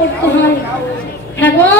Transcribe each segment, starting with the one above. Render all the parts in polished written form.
করতে হয়। হ্যাঁ গো,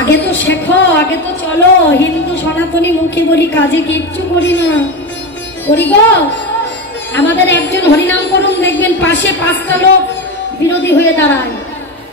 আগে তো শেখো, আগে তো চলো। হিন্দু সনাতনী মুখে বলি, কাজে কিচ্ছু করি না। করি গো। আমাদের একজন হরিনাম করুন, দেখবেন পাশে 5টা লোক বিরোধী হয়ে দাঁড়ায়।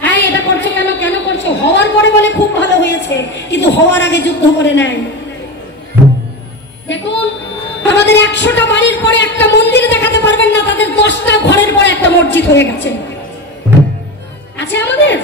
হ্যাঁ, এটা করছো কেন, কেন করছো? হওয়ার পরে বলে খুব ভালো হয়েছে, কিন্তু হওয়ার আগে যুদ্ধ করে নেয়। দেখুন, আমাদের 100টা বাড়ির পরে একটা মন্দির দেখাতে পারবেন না, তাদের 10টা ঘরের পরে একটা মসজিদ হয়ে গেছে। আছে আমাদের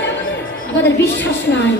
আমাদের বিশ্বাস নাই,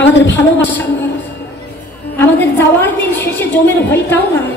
আমাদের ভালোবাসা নাই, আমাদের যাওয়ার দিন শেষে জমের ভয়টাও নাই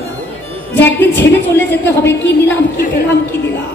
যে একদিন ছেড়ে চলে যেতে হবে। কি নিলাম, কি পেলাম, কি দিলাম,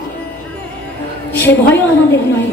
সে ভয়ও আমাদের নয়।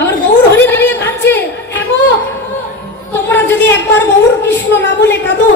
আমার গৌর হরি দাঁড়িয়ে কাঁদছে। তোমরা যদি একবার গৌর কৃষ্ণ না বলে কাঁদো,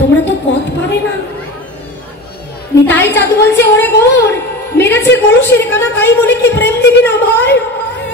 তোমরা তো পথ পাবে না। নিতাই চাঁদ বলছে, ওরে গৌর, মেরেছে কলসির কানা, তাই বলে কি প্রেম দিবি না ভাই?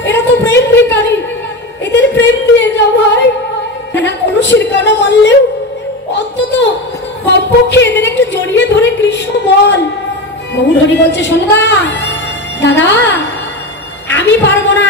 এরা তো প্রেম ভিখারি, এদের প্রেম দিয়ে যাও ভাই। এরা কলসির কানা মারলেও অন্তত কমপক্ষে এদের একটু জড়িয়ে ধরে কৃষ্ণ বল। গৌর হরি বলছে, শোনবা দাদা, আমি পারবো না।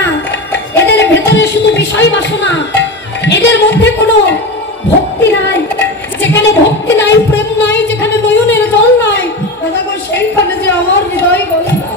এদের ভেতরে শুধু বিষয় বাসনা, এদের মধ্যে কোনো ভক্তি নাই। যেখানে ভক্তি নাই, প্রেম নাই, যেখানে নয়নের জল নাই, দাদা গো, সেইখানে যে আমার হৃদয় গলে না।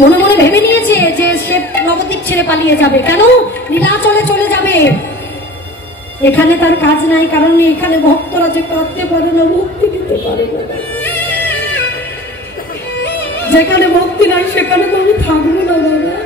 মনে মনে ভেবে নিয়েছে যে সে নবদ্বীপ ছেড়ে পালিয়ে যাবে। কেন? নীলাচলে চলে যাবে। এখানে তার কাজ নাই, কারণ এখানে ভক্তরা যে কাঁদতে পারে না, ভক্তি দিতে পারে না। যেখানে ভক্তি নাই সেখানে তো আমি থাকবো না দাদা।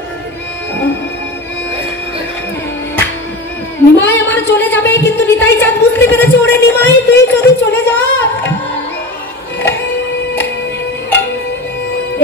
নিমাই আমার চলে যাবে, কিন্তু নিতাই চাঁদ বুঝতে পেরেছে, ওরে নিমাই, তুই যদি চলে যা,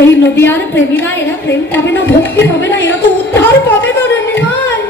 এই নদিয়ার প্রেমীরা এরা প্রেম পাবে না, ভক্তি পাবে না, এরা তো উদ্ধার পাবে না রে নিমাই।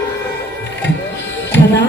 দাদা,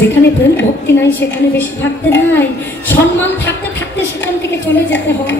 যেখানে প্রেম ভক্তি নাই সেখানে বেশি থাকতে নাই, সম্মান থাকতে থাকতে সেখান থেকে চলে যেতে হয়।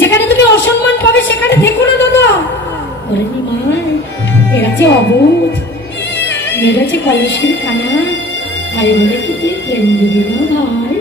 যেখানে তুমি অসম্মান পাবে সেখানে থেকো না দাদা। ওরে নিমাই, এরা যে অবোধ, এরা যে কলসির কানা, তাই বলে কি তুই প্রেম দিবি না ভাই?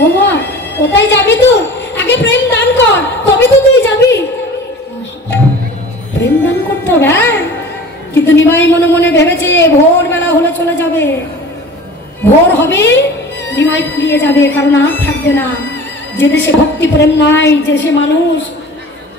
ও ভাই, কোথায় যাবি তুই? আগে প্রেম দান কর, তবে তো তুই যাবি। প্রেম দান করতে হবে। কিন্তু নিমাই মনে মনে ভেবেছে ভোরবেলা হলে চলে যাবে। ভোর হবে, নিমাই ফুরিয়ে যাবে, কারণ আর থাকবে না। যে দেশে ভক্তি প্রেম নাই, যে দেশে মানুষ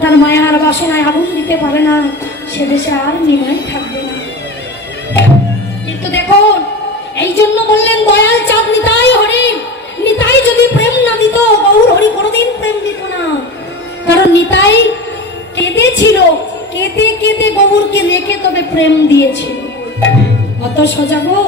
তার মায়ার বাসনায় আগুন দিতে পারে না, সে দেশে আর নিমাই থাকবে না। কিন্তু দেখুন, এই জন্য বললেন দয়াল চাঁদ নিতাই হরি। নিতাই যদি প্রেম না দিত, গৌর হরি কোনোদিন প্রেম দিত না। কারণ নিতাই কেঁদেছিল, কেঁদে কেঁদে গৌরকে রেখে তবে প্রেম দিয়েছিল। অত সোজা গো।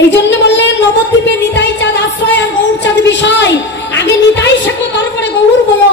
এই জন্য বললেন নবদ্বীপে নিতাই চাঁদ আশ্রয় আর গৌর চাঁদ বিষয়। আগে নিতাই শেখো, তারপরে গৌর বলো।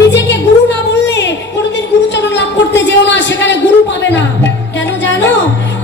নিজেকে গুরু না বললে কোনোদিন গুরুচরণ লাভ করতে যেও না, সেখানে গুরু পাবে না। কেন জানো?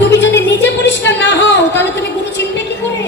তুমি যদি নিজে পরিষ্কার না হও, তাহলে তুমি গুরু চিনবে কি করে?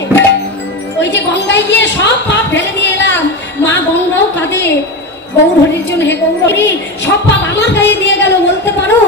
ওই যে গঙ্গায় গিয়ে সব পাপ ঢেলে দিয়ে এলাম, মা গঙ্গাও কাঁদে গৌর হরির জন্য। হে গৌর হরি, সব পাপ আমার গায়ে দিয়ে গেল, বলতে পারো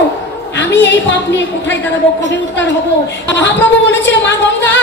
আমি এই পাপ নিয়ে কোথায় দাঁড়াবো, কবে উদ্ধার হবো? মহাপ্রভু বলেছিল, মা গঙ্গা,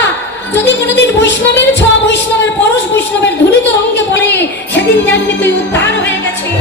যদি কোনোদিন বৈষ্ণবের ছোঁয়া, বৈষ্ণবের পরশ, বৈষ্ণবের ধুলিত রঙে পড়ে, সেদিন জানবি তুই উদ্ধার হয়ে গেছিস।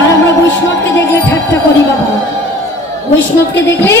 আর আমরা বৈষ্ণবকে দেখলে ঠাট্টা করি বাবা। বৈষ্ণবকে দেখলে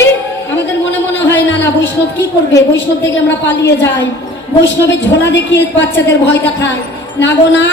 আমাদের মনে মনে হয় না না বৈষ্ণব কি করবে, বৈষ্ণব দেখলে আমরা পালিয়ে যাই, বৈষ্ণবের ঝোলা দেখিয়ে বাচ্চাদের ভয় দেখায়। না গো না,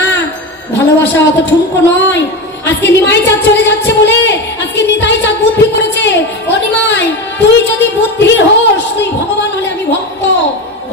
ভালোবাসা অত ঠুনকো নয়। আজকে নিমাই চাঁদ চলে যাচ্ছে বলে আজকে নিতাই চাঁদ বুদ্ধি করেছে। ও নিমাই, তুই যদি বুদ্ধির হোস, তুই ভগবান হলে আমি ভক্ত,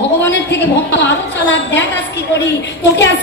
ভগবানের থেকে ভক্ত আরো চালাক। দেখ আজ কি করি, তোকে আজ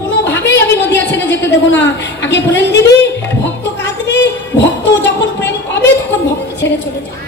কোনোভাবেই আমি নদিয়া ছেড়ে যেতে দেবো না। আগে প্রেম দিবি, ভক্ত কাঁদবি, ভক্ত যখন প্রেম পাবে তখন ভক্ত ছেড়ে চলে যাবে।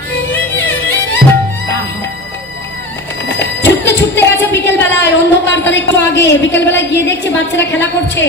ছুটতে ছুটতে গেছে বিকেল বেলায়, অন্ধকার তার একটু আগে। বিকেল বেলায় গিয়ে দেখছে বাচ্চারা খেলা করছে।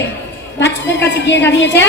বাচ্চাদের কাছে গিয়ে দাঁড়িয়েছে,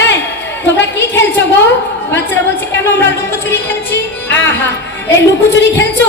তোমরা কি খেলছো গো? বাচ্চারা বলছে, কেন আমরা লুকোচুরি খেলছি। আহা, এই লুকোচুরি খেলছো,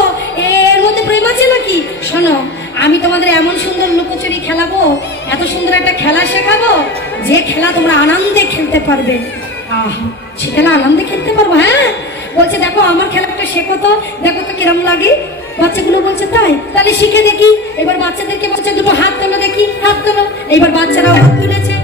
এর মধ্যে প্রেম আছে নাকি? শোনো, আমি তোমাদের এমন সুন্দর লুকোচুরি খেলাবো, এত সুন্দর একটা খেলা শেখাবো, যে খেলা তোমরা আনন্দে খেলতে পারবে। আহা, সে খেলা আনন্দে খেলতে পারবো? হ্যাঁ। বলছে, দেখো আমার খেলাটা শেখো তো, দেখো তো কিরম লাগে। বাচ্চাগুলো বলছে, তাই? তাহলে শিখে দেখি। এবার বাচ্চাদেরকে বলছে, দুটো হাত তোলো দেখি, হাত তোলো। এইবার বাচ্চারাও হাত তুলেছে।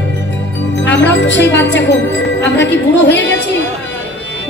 আমরাও তো সেই বাচ্চা গো, আমরা কি বুড়ো হয়ে গেছি?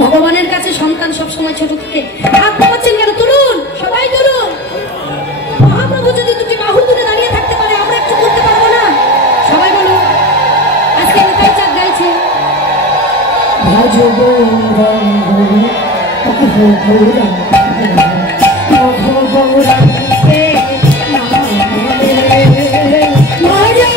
ভগবানের কাছে সন্তান সবসময় ছোট থেকে হাত পাচ্ছেন কেন? তুলুন, সবাই তুলুন। মহাপ্রভু যদি দুটি বাহু তুলে দাঁড়িয়ে থাকতে পারে, আমরা একটু করতে পারবো না? সবাই বলুন। আজকে নিতাই চাঁদ গাইছে ভজ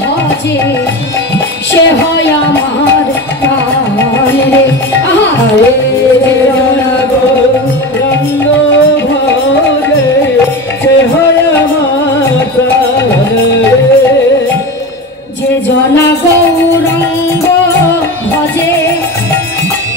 ভজে সে হয় আমার প্রাণ রে। রঙ্গ ভজে সে হয় আমার প্রাণ রে। যে জনা গৌরঙ্গ ভজে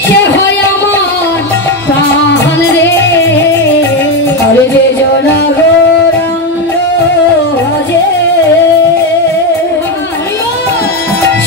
সে হয় আমার প্রাণ রে। আরে যে জনা গৌরঙ্গ ভজে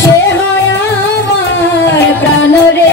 সে হয় আমার প্রাণ রে।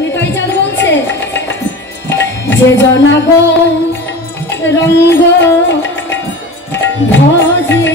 নিতাই চাঁদ বলছে যে জনা গৌরঙ্গ ভজে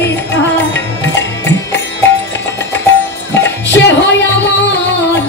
সে হয় আমার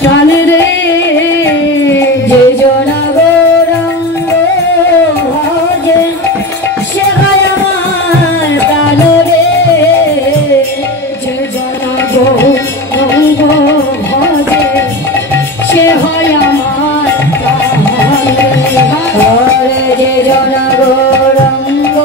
প্রাণ রে। যে জনা গৌরঙ্গ ভজে সে হয় আমার প্রাণ রে। যে জনা গৌরঙ্গ ভজে সে হয় আমার প্রাণ রে। আরে যে জনা গৌরঙ্গ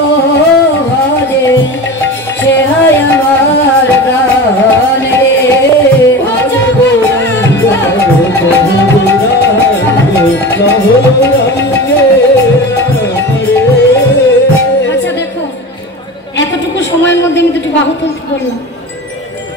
ভজে সে হয় আমার প্রাণ রে। আচ্ছা দেখো, এতটুকু সময়ের মধ্যে আমি দুটো বাহু তুলতে বললাম,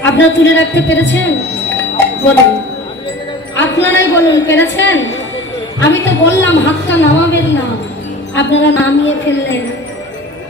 আপনারা তুলে রাখতে পেরেছেন? বলুন, আপনারাই বলুন, পেরেছেন? আমি তো বললাম হাতটা নামাবেন না, আপনারা নামিয়ে ফেললেন।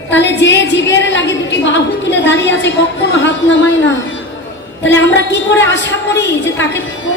তাহলে যে জীবের লাগে দুটি বাহু তুলে দাঁড়িয়ে আছে কখনো হাত নামায় না, তাহলে আমরা কি করে আশা করি যে তাকে পাবো?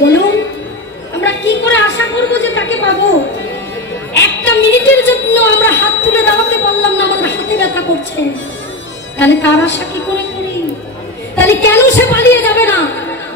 বলুন, আমরা কি করে আশা করবো যে তাকে পাবো? একটা মিনিটের জন্য আমরা হাত তুলে দাঁড়াতে পারলাম না, আমাদের হাতে ব্যথা করছে, তাহলে তার আশা কি করে করি? তাহলে কেন সে পালিয়ে যাবে না?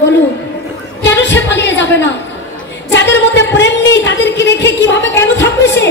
বলুন, কেন সে পালিয়ে যাবে না? যাদের মধ্যে প্রেম নেই তাদেরকে রেখে কিভাবে কেন থাকবে সে?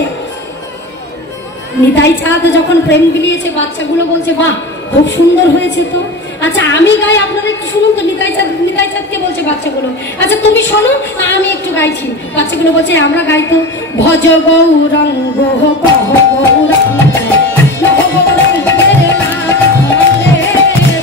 নিতাই চাঁদ যখন প্রেম বিলিয়েছে, বাচ্চাগুলো বলছে বাহ খুব সুন্দর হয়েছে তো। আচ্ছা আমি গাই, আপনারা একটু শুনুন তো। নিতাই চাঁদকে বলছে বাচ্চাগুলো, আচ্ছা তুমি শোনো, আমি একটু গাইছি। বাচ্চাগুলো বলছে আমরা গাই তো। ভজ গৌরঙ্গ কহ গৌরঙ্গ লহ গৌরঙ্গ রে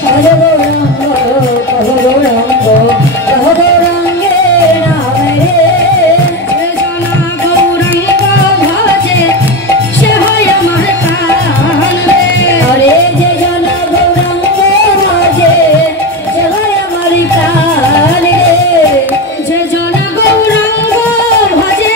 ভজ গৌরঙ্গ কহ গৌরঙ্গ কহ গৌরঙ্গে নাম রে। যে জনা গৌরঙ্গ ভজে সে হয় আমার প্রাণ রে। আরে যে জনা গৌরঙ্গ ভজে সে হয় আমার প্রাণ রে। যে জনা গৌরঙ্গ ভজে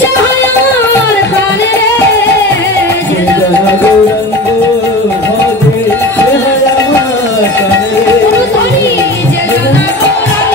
সে হয় আমার প্রাণ রে। যে জনা গৌরঙ্গ ভজে সে হয় আমার প্রাণ রে। ধরি, যে জনা গৌরঙ্গ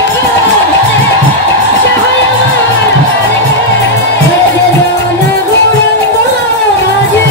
সে হয় আমার প্রাণ রে। যে জনা গৌরঙ্গ ভজে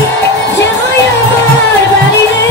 সে হয় আমার প্রাণ রে।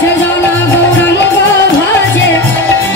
যে জনা গৌরঙ্গ ভজে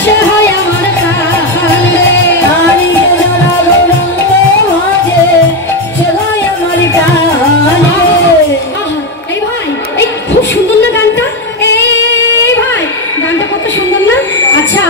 সে হয় আমার প্রাণ রে। আমি যে জনা গৌরঙ্গ ভজে সে হয় আমার প্রাণ রে। আহা, এই ভাই, এই খুব সুন্দর না গানটা? এই ভাই, গানটা কত সুন্দর না? আচ্ছা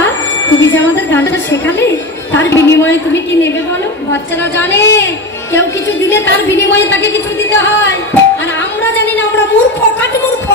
তুমি যে আমাদের গানটা শেখালে, তার বিনিময়ে তুমি কি নেবে বলো? বাচ্চারা জানে কেউ কিছু দিলে তার বিনিময়ে তাকে কিছু দিতে হয়, আর আমরা জানি না, আমরা মূর্খ, কাটি মূর্খ।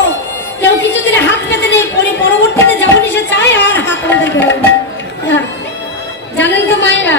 কেউ কিছু দিলে হাত পেতে নেই, পরবর্তীতে যখনই সে চায় আর হাত আমাদের বেরোয় না। হ্যাঁ, জানেন তো মায়েরা,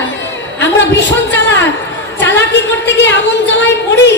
আমরা ভীষণ চালাক। চালাকি করতে গিয়ে এমন জ্বালায় পড়ি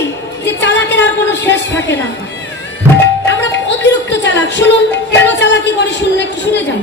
যে চালাকের আর কোনো শেষ থাকে না। আমরা অতিরিক্ত চালাক। শুনুন কেন চালাকি করে, শুনুন, একটু শুনে যান।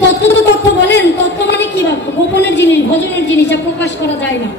তো তত্ত্ব তো তথ্য বলেন, তথ্য মানে কি গোপনের জিনিস, ভজনের জিনিস, যা প্রকাশ করা যায় না।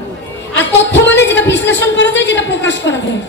আর তথ্য মানে যেটা বিশ্লেষণ করা যায়, যেটা প্রকাশ করা যায়।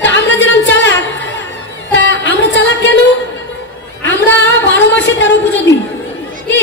তা আমরা যেরকম চালাক, তা আমরা চালাক কেন? আমরা 12 মাসে 13 পুজো দিই, কি?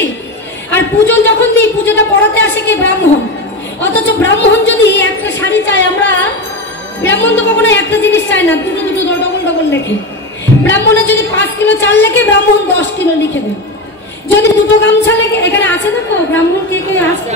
আর পুজো যখন দিই, পুজোটা পড়াতে আসে কে? ব্রাহ্মণ। অথচ ব্রাহ্মণ যদি একটা শাড়ি চায়, আমরা ব্রাহ্মণ তো কখনো একটা জিনিস চায় না, দুটো দুটো ডবল ডবল লেখে। ব্রাহ্মণের যদি 5 কিলো চাল লেখে, ব্রাহ্মণ 10 কিলো লিখে দেয়। যদি দুটো গামছা লেখে, এখানে আছে না তো ব্রাহ্মণ, কে কে আসে?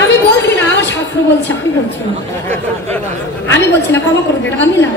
আমি বলছি না, আমার শাস্ত্র বলছে, আপনি বলছেন। আমি বলছি না, ক্ষমা করে দেন, আমি না,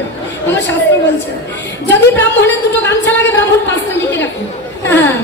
আমার শাস্ত্র বলছে। যদি ব্রাহ্মণের দুটো গামছা লাগে, ব্রাহ্মণ 5টা লিখে রাখে। হ্যাঁ,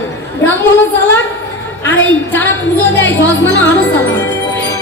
ব্রাহ্মণও চালাক, আর এই যারা পুজো দেয় যজমান আরো চালাক।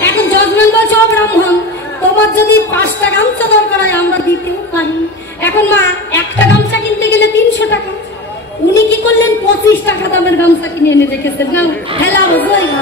এখন যজমান বলছে, ও ব্রাহ্মণ, তোমার যদি 5টা গামছা দরকার হয়, আমরা দিতেও পারি। এখন মা, একটা গামছা কিনতে গেলে 300 টাকা। উনি কি করলেন? 25 টাকা দামের গামছা কিনে এনে রেখেছেন। না হেলা বোঝাই না,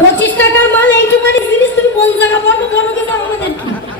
25 টাকার মাল এইটুখানি জিনিস তুমি কোন জায়গা পড়বো? বড় কিন্তু আমাদের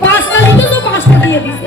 5টা লিখে তো 5টা দিয়ে দিস।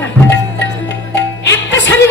একটা শাড়ি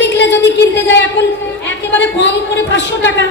লিখলে যদি কিনতে যায় এখন একেবারে কম করে 500 টাকা।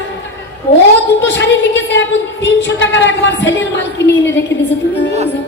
ও দুটো শাড়ি লিখেছে, এখন 300 টাকার একবার ছেলের মাল কিনে এনে রেখে দিয়েছে, তুমি নিয়ে যাও।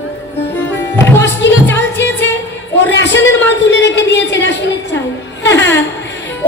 10 কিলো চাল চেয়েছে, ও রেশনের মাল তুলে রেখে দিয়েছে, রেশনের চাল।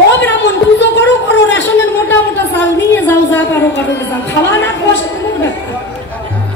ও ব্রাহ্মণ, পুজো করো করো, রেশনের মোটা মোটা চাল নিয়ে যাও, যা পারো পারো যাও, খাওয়া না খাওয়া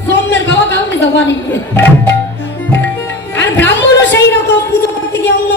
জন্মের খাওয়া খাও, যাও বাড়ি। আর ব্রাহ্মণও সেই রকম, পুজো করতে গিয়ে অন্য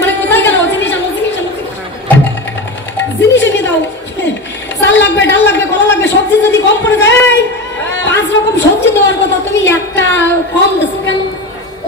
মানে কোথায় গেল? জিনিস এনে দাও, চাল লাগবে, ডাল লাগবে, কলা লাগবে, সবজি যদি কম পড়ে যায়, 5 রকম সবজি দেওয়ার কথা, তুমি একটা কম দেছো কেন?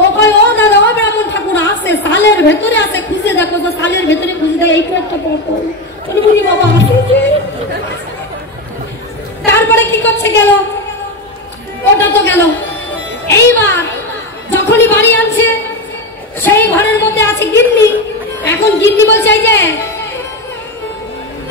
ও কয়, ও দাদা, ও ব্রাহ্মণ ঠাকুর আছে, সালের ভেতরে আছে, খুঁজে দেখো তো, সালের ভেতরে খুঁজে দেয়, এইটু একটা পড়তো। বলি বাবা, তারপরে কি করছে? গেল, ওটা তো গেল। এইবার যখনই বাড়ি আনছে, সেই ঘরের মধ্যে আছে গিন্নি। এখন গিন্নি বলছে, এই যে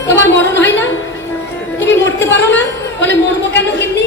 তোমার মরণ হয় না, তুমি মরতে পারো না? বলে, মরবো কেন গিন্নি?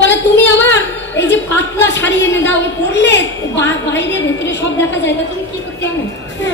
বলে, তুমি আমার এই যে পাতলা শাড়ি এনে দাও, পরলে বাইরে ভেতরে সব দেখা যায়, তা তুমি কি করতে আনো?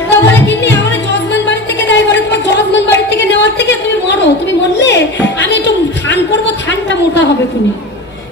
তা বলে, গিন্নি আমার যজমান বাড়ি থেকে দেয়। বলে, তোমার যজমান বাড়ি থেকে নেওয়ার থেকে তুমি মরো, তুমি মরলে আমি একটু থান করবো, থানটা মোটা হবে তুমি।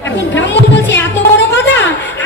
এখন ব্রাহ্মণ বলছে, এত বড় কথা,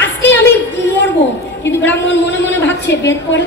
আজকে আমি মরবো। কিন্তু ব্রাহ্মণ মনে মনে ভাবছে, বেদ পড়ে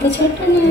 তো ছোট না,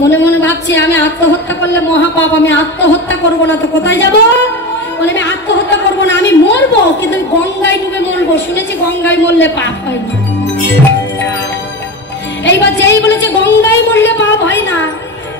মনে মনে ভাবছে, আমি আত্মহত্যা করলে মহাপাপ, আমি আত্মহত্যা করবো না তো কোথায় যাবো? বলে, আমি আত্মহত্যা করবো না, আমি মরবো, কিন্তু গঙ্গায় ডুবে মরবো। শুনেছি গঙ্গায় মরলে পাপ হয় না। এইবার যেই বলেছে গঙ্গায় মরলে পাপ হয় না,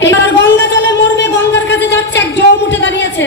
এবার গঙ্গা জলে মরবে। গঙ্গার কাছে যাচ্ছে, এক জম উঠে দাঁড়িয়েছে।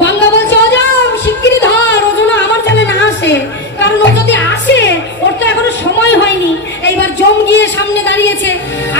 গঙ্গা বলছে, ও জম শিগগিরই ধর, ও যেন আমার জলে না আসে, কারণ ও যদি আসে, ওর তো এখনো সময় হয়নি। এইবার জম গিয়ে সামনে দাঁড়িয়েছে,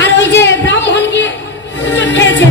আর ওই যে ব্রাহ্মণ গিয়ে খেয়েছে,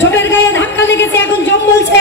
জমের গায়ে ধাক্কা লেগেছে। এখন জম বলছে,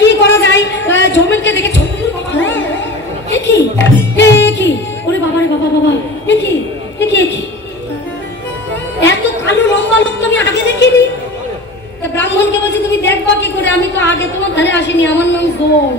কি করা যায়? জমেরকে দেখে কি কি, ওরে বাবা রে বাবা, বাবা কি কি, এত কালো লম্বা লোক তুমি আগে দেখিনি। ব্রাহ্মণকে বলছে, তুমি দেখবা কি করে? আমি তো আগে তোমার ধারে আসিনি, আমার নাম জম।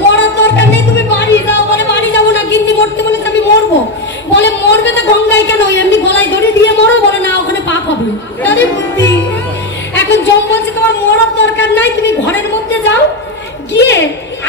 মরার দরকার নেই, তুমি বাড়ি যাও। বলে, বাড়ি যাবো না, কিন্তু মরতে বলেছে, আমি মরবো। বলে, মরবে তো গঙ্গায় কেন? এমনি গলায় দড়ি দিয়ে মরো। বলে, না, ওখানে পাপ হবে। আরে বুদ্ধি। এখন জম বলছে, তোমার মরার দরকার নাই, তুমি ঘরের মধ্যে যাও, গিয়ে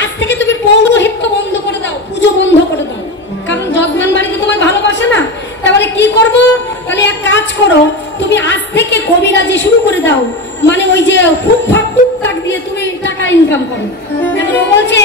আজ থেকে তুমি পৌরোহিত্য বন্ধ করে দাও, পুজো বন্ধ করে দাও, কারণ যজমান বাড়িতে তোমার ভালোবাসে না। তাহলে কি করবো? তাহলে এক কাজ করো, তুমি আজ থেকে কবিরাজি শুরু করে দাও, মানে ওই যে ফুকফাক টুকটাক দিয়ে তুমি টাকা ইনকাম করো। এখন ও বলছে,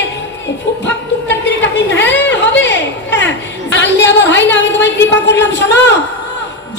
ফুকফাক টুকটাক দিয়ে টাকা, হ্যাঁ হবে, হ্যাঁ জানলে আমার হয় না, আমি তোমায় কৃপা করলাম। শোনো,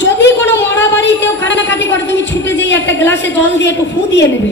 যদি কোনো মরা বাড়ি কেউ কান্নাকাটি করে, তুমি ছুটে যেয়ে একটা গ্লাসে জল দিয়ে একটু ফু দিয়ে নেবে,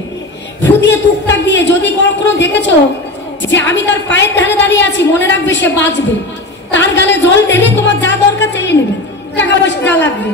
ফু দিয়ে টুকটাক দিয়ে, যদি কখনো দেখেছো যে আমি তার পায়ের ধারে দাঁড়িয়ে আছি, মনে রাখবে সে বাঁচবে। তার গালে জল ঢেলে তোমার যা দরকার চেয়ে নেবে, টাকা পয়সা যা লাগবে।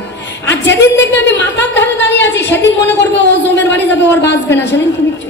আর যেদিন দেখবে আমি মাথার ধারে দাঁড়িয়ে আছি, সেদিন মনে করবে ও জমের বাড়ি যাবে, ওর বাঁচবে না, সেদিন তুমি কি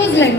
বুঝলেন?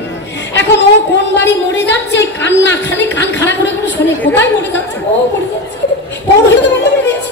এখন ও কোন বাড়ি মরে যাচ্ছে, কান্না, খালি কান খাড়া করে করে শোনে, কোথায় মরে যাচ্ছে, ও মরে যাচ্ছে, পৌরোহিত বন্ধ করে দিয়েছে।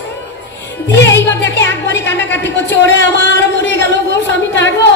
দিয়ে এইবার দেখে একবারই কান্নাকাটি করছে, ওরে আমার মরে গেল গো স্বামীটা গো,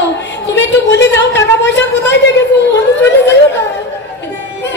তুমি একটু বলে দাও টাকা পয়সা কোথায় দেখেছো, আমি চলে যাই না।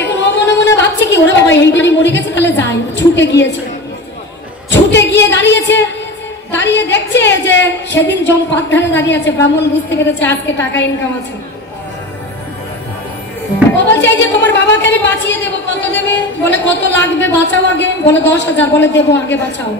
এখন ও মনে মনে ভাবছে, ভাবছে কি ওরে বাবা এইবারই মরে গেছে তাহলে যাই, ছুটে গিয়েছে। ছুটে গিয়ে দাঁড়িয়েছে, দাঁড়িয়ে দেখছে যে সেদিন জম পাত ধারে দাঁড়িয়ে আছে। ব্রাহ্মণ বুঝতে পেরেছে আজকে টাকা ইনকাম আছে। ও বলছে এই যে তোমার বাবাকে আমি বাঁচিয়ে দেবো, কত দেবে? বলে কত লাগবে বাঁচাও আগে। বলে 10,000। বলে দেবো আগে বাঁচাও।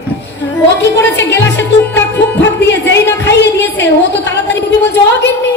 ও কি করেছে গ্লাসে টুকটাক ফুক ফাঁক দিয়ে যেই না খাইয়ে দিয়েছে, ও তো তাড়াতাড়ি বুঝে বলছে ও গিন্নি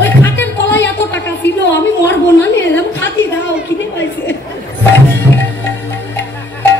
ওই খাটের তলায় এত টাকা ছিল, আমি মরবো না, নিয়ে খাতি দাও, খিদে পাইছে।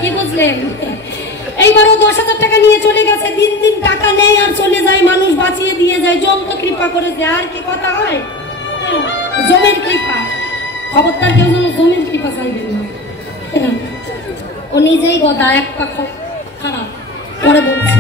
কি বুঝলেন? এইবার ও 10,000 টাকা নিয়ে চলে গেছে। দিন দিন টাকা নেই আর চলে যায়, মানুষ বাঁচিয়ে দিয়ে যায়। জম তো কৃপা করেছে, আর কি কথা হয়, জমের কৃপা। খবরদার কেউ যেন জমের কৃপা চাইবেন না। ও নিজেই গদা, এক পা খারাপ। পরে বলছে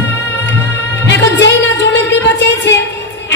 এখন যেই না জমের কৃপা চেয়েছে,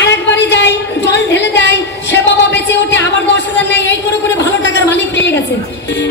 আর একবারই যাই জল ঢেলে দেয়, সে বাবা বেঁচে ওঠে, আবার 10,000 নেয়, এই করে করে ভালো টাকার মালিক পেয়ে গেছে।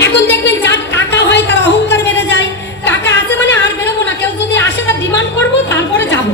এখন দেখবেন যার টাকা হয় তার অহংকার বেড়ে যায়। টাকা আছে মানে আর বেরোবো না, কেউ যদি আসে তার ডিমান্ড করবো, তারপরে যাবো।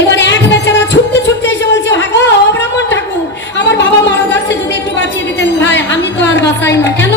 এবারে এক বেচারা ছুটতে ছুটতে এসে বলছে হ্যাঁ গো ব্রাহ্মণ ঠাকুর, আমার বাবা মারা যাচ্ছে, যদি একটু বাঁচিয়ে দিতেন। ভাই আমি তো আর বাঁচাই না। কেন?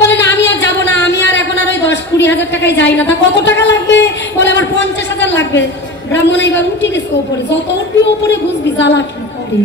বলে না আমি আর যাবো না, আমি আর এখন আর ওই 10-20 হাজার টাকায় যাই না। তা কত টাকা লাগবে? বলে আমার 50,000 লাগবে। ব্রাহ্মণ এইবার উঠে গেছে ওপরে, যত উঠবি ওপরে বুঝবি জ্বালা কি করে।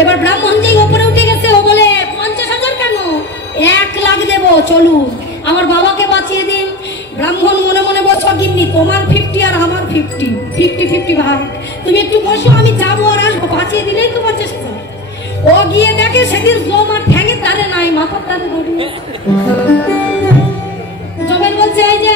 এবার ব্রাহ্মণ যেই ওপরে উঠে গেছে, ও বলে 50,000 কেন, 1 লাখ দেবো, চলুন আমার বাবাকে বাঁচিয়ে দিন। ব্রাহ্মণ মনে মনে বলছো গিন্নি তোমার 50 আর আমার 50 ভাগ, তুমি একটু বসো, আমি যাবো আর আসবো, বাঁচিয়ে দিলেই তো 50,000। ও গিয়ে দেখে সেদিন জম আর ঠ্যাঙের ধারে নাই, মাথার ধারে ধরে। জমের বলছে এই যে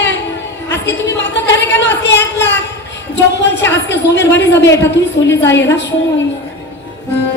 আজকে তুমি মাথার ধারে কেন, আজকে 1 লাখ। জম বলছে আজকে জমের বাড়ি যাবে, এটা তুই চলে যাই, এরা সময়।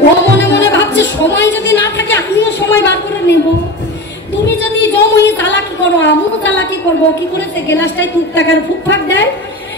ও মনে মনে ভাবছে সময় যদি না থাকে আমিও সময় বার করে নেব। তুমি যদি জম হয়ে চালাকি করো, আমিও চালাকি করবো। কি করেছে গ্লাসটায় টুক টাকার ফুক ফাঁক দেয়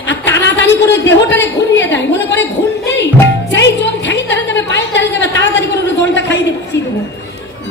আর তাড়াতাড়ি করে দেহটারে ঘুরিয়ে দেয়। মনে করে ঘুরলেই যেই জম ঠ্যাঙের ধারে যাবে, পায়ের ধারে যাবে, তাড়াতাড়ি করে জলটা খাইয়ে দিয়ে বাঁচিয়ে দেবো।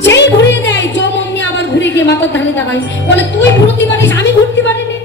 যেই ঘুরিয়ে দেয় জম অমনি আবার ঘুরে গিয়ে মাথার ধারে দাঁড়ায়। বলে তুই ঘুরতে পারিস, আমি ঘুরতে পারিনি,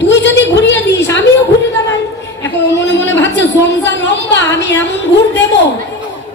তুই যদি ঘুরিয়ে দিস আমিও ঘুরে দাঁড়াই। এখন মনে মনে ভাবছে জমজা লম্বা, আমি এমন ঘুর দেবো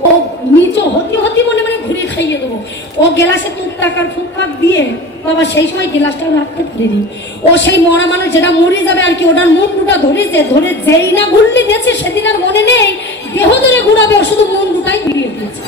ও নিচু হতি হতি মনে মনে ঘুরে খাইয়ে দেবো। ও গ্লাসে টুক টাকার ফুক ফাঁক দিয়ে বাবা সেই সময় গ্লাসটা রাখতে পারেনি। ও সেই মরা মানুষ যেটা মরে যাবে আর কি, ওটার মুন্ডুটা ধরেছে, ধরে যেই না ঘুরলি দিয়েছে সেদিন আর মনে নেই দেহ ধরে ঘুরাবে, ও শুধু মুন্ডুটাই ঘুরিয়ে দিয়েছে।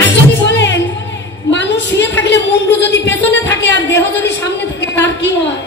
আর যদি বলেন মানুষ শুয়ে থাকলে মুন্ডু যদি পেছনে থাকে আর দেহ যদি সামনে থাকে তার কি হয়?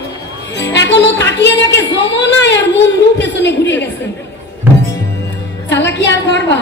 এখনো তাকিয়ে দেখে জমনায় আর মুন্ডু পেছনে ঘুরে গেছে। চালাকি আর করবা?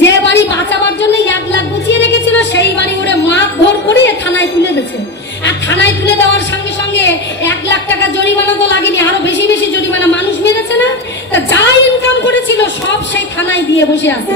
যে বাড়ি বাঁচাবার জন্য 1 লাখ গুছিয়ে রেখেছিল সেই বাড়ি ওরে মাপ ধর করে থানায় তুলে দিয়েছে। আর থানায় তুলে দেওয়ার সঙ্গে সঙ্গে 1 লাখ টাকা জরিমানা তো লাগেনি, আরো বেশি বেশি জরিমানা। মানুষ মেরেছে না, তা যা ইনকাম করেছিল সব সেই থানায় দিয়ে বসে আছে।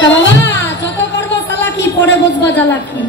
তা বাবা যত করবা চালাকি, পরে বুঝবা চালাকি।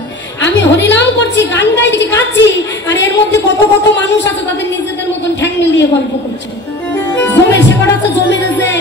আমি হরিনাম করছি, গান গাইছি, গাচ্ছি, আর এর মধ্যে কত কত মানুষ আছে তাদের নিজেদের মতন ঠ্যাং মিলিয়ে গল্প করছে। জমের সেবার আছে, জমের আছে,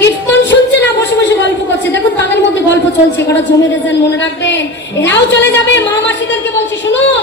কীর্তন শুনছে না, বসে বসে গল্প করছে। দেখুন তাদের মধ্যে গল্প চলছে, কটা জমে রেজেন। মনে রাখবেন এরাও চলে যাবে। মা মাসিদেরকে বলছি শুনুন,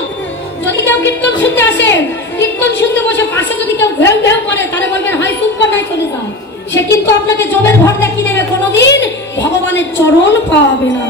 যদি কেউ কীর্তন শুনতে আসেন, কীর্তন শুনতে বসে পাশে যদি কেউ ঘেউ ঘেউ করে, তাহলে বলবেন হয় চুপ কর নাই চলে যাও। সে কিন্তু আপনাকে জমের ঘর দেখিয়ে দেবে, কোনোদিন ভগবানের চরণ পাওয়াবে না।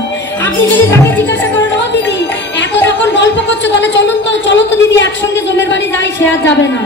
আপনি যদি তাকে জিজ্ঞাসা করেন ও দিদি এত যখন গল্প করছো তাহলে চলুন তো, চলো তো দিদি একসঙ্গে জমের বাড়ি যাই, সে আর যাবে না।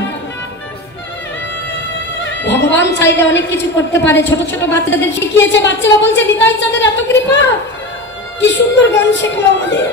ভগবান চাইলে অনেক কিছু করতে পারে। ছোট ছোট বাচ্চাদের শিখিয়েছে, বাচ্চারা বলছে নিতাই চাঁদের এত কৃপা, কি সুন্দর গান শেখলো আমাদের।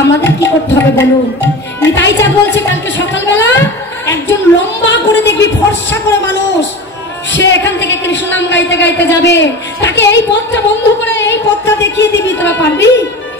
আমাদের কি করতে হবে বলুন? নিতাই চাঁদ বলছে কালকে সকালবেলা একজন লম্বা করে দেখবি ফর্সা করে মানুষ, সে এখান থেকে কৃষ্ণ নাম গাইতে গাইতে যাবে, তাকে এই পথটা বন্ধ করে এই পথটা দেখিয়ে দিবি, তোরা পারবি?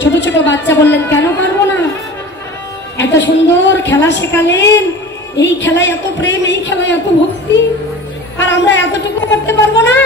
ছোট ছোট বাচ্চা বললেন কেন পারবো না, এত সুন্দর খেলা শেখালেন, এই খেলায় এত প্রেম, এই খেলায় এত ভক্তি, আর আমরা এতটুকু করতে পারবো না?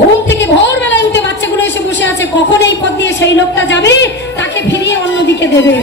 ঘুম থেকে ভোরবেলায় উঠে বাচ্চাগুলো এসে বসে আছে, কখন এই পথ দিয়ে সেই লোকটা যাবে তাকে ফিরিয়ে অন্যদিকে দেবে।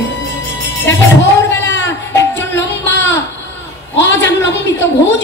দেখো ভোরবেলা একজন লম্বা অজানলম্বিত ভুজ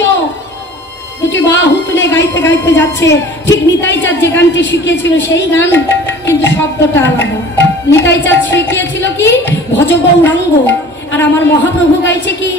দুটি বাহু তুলে গাইতে গাইতে যাচ্ছে। ঠিক নিতাই চাঁদ যে গানটি শিখিয়েছিল সেই গান, কিন্তু শব্দটা আলাদা। নিতাই চাঁদ শিখিয়েছিল কি ভজ গৌরাঙ্গ, আর আমার মহাপ্রভু গাইছে কি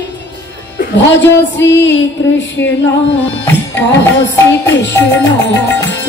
ভজ শ্রী কৃষ্ণ, কহ শ্রী কৃষ্ণ,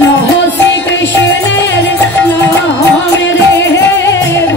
নহ শ্রী কৃষ্ণের নাম রে,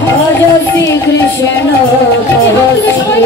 ভজ শ্রী কৃষ্ণ, কহ শ্রী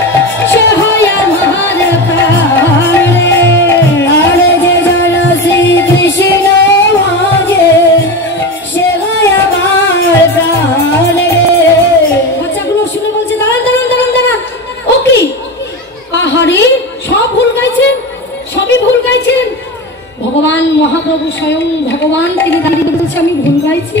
স্বয়ং ভগবান তিনি দাঁড়িয়ে বলছে আমি ভুল গাইছি।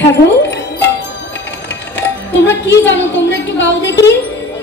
হ্যাঁ গো, তোমরা কি জানো? তোমরা একটু গাও দেখি।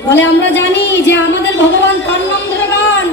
বলে আমরা জানি যে আমাদের ভগবান কার নাম ধরে গান।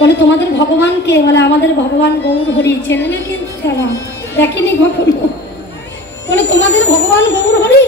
বলে তোমাদের ভগবান কে? বলে আমাদের ভগবান গৌর হরি। চেনে না কিন্তু তারা, দেখিনি কখনো। বলে তোমাদের ভগবান গৌর হরি?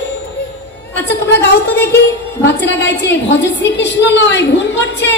আচ্ছা তোমরা গাও তো দেখি। বাচ্চারা গাইছে ভজ শ্রীকৃষ্ণ নয়, ভুল করছে।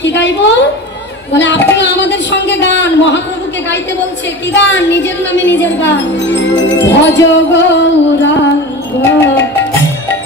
কি গাইব? বলে আপনিও আমাদের সঙ্গে গান। মহাপ্রভুকে গাইতে বলছে। কি গান? নিজের নামে নিজের গান। ভজ গৌরাঙ্গ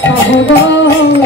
কহ গৌরাঙ্গ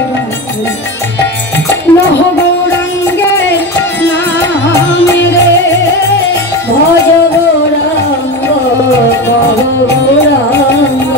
লহ গৌরাঙ্গের নামে রে। ভজ গৌরাঙ্গ কহ গৌরাঙ্গ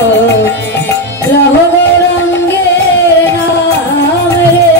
লহ গৌরাঙ্গের নাম রে।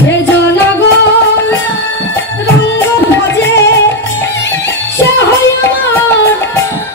যে জন গৌরাঙ্গ ভজে সে হয় আমার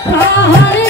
প্রাণ রে।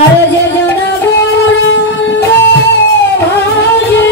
আর যে জন গৌরাঙ্গ ভজে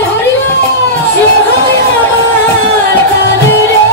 সে হয় আমার প্রাণ রে।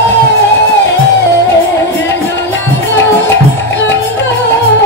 যে জন গৌরাঙ্গ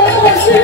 ভজে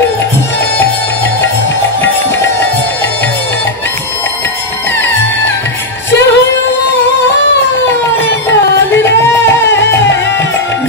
সে হয় আমার প্রাণ রে।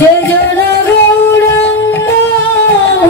যে জন গৌরাঙ্গ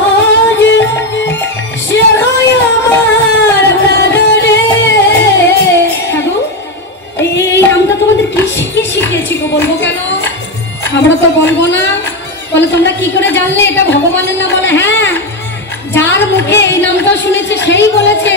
ভজে সে হয় আমার প্রাণ রে। হ্যাঁ গো, এই নামটা তোমাদের কি শিখিয়েছি গো? বলবো কেন? আমরা তো বলবো না। বলে তোমরা কি করে জানলে এটা ভগবানের নাম? বলে হ্যাঁ, যার মুখে এই নামটা শুনেছে সেই বলেছে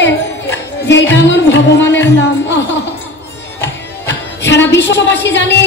যে এটা আমার ভগবানের নাম। সারা বিশ্ববাসী জানে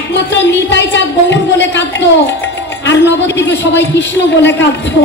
একমাত্র নিতাই চাঁদ গৌর বলে কাঁদতো, আর নবদ্বীপে সবাই কৃষ্ণ বলে কাঁদতো।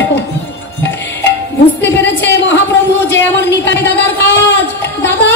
বুঝতে পেরেছে মহাপ্রভু যে আমার নিতাই দাদার কাজ। দাদা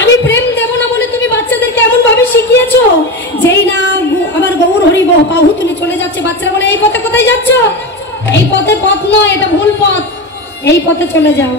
আমি প্রেম দেব না বলে তুমি বাচ্চাদেরকে এমন ভাবে শিখিয়েছো, যেই না আমার গৌর হরি বাহু তুলে চলে যাচ্ছে, বাচ্চারা বলে এই পথে কোথায় যাচ্ছ? এই পথে পথ নয়, এটা ভুল পথ, এই পথে চলে যাও।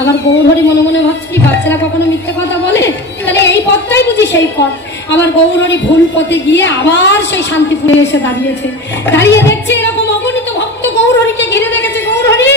আমার গৌর হরি মনে মনে ভাবছে কি বাচ্চারা কখনো মিথ্যে কথা বলে? তাহলে এই পথটাই বুঝি সেই পথ। আমার গৌর হরি ভুল পথে গিয়ে আবার সেই শান্তিপুরে এসে দাঁড়িয়েছে। দাঁড়িয়ে দেখছে এরকম অগণিত ভক্ত গৌর হরিকে ঘিরে রেখেছে। গৌর হরি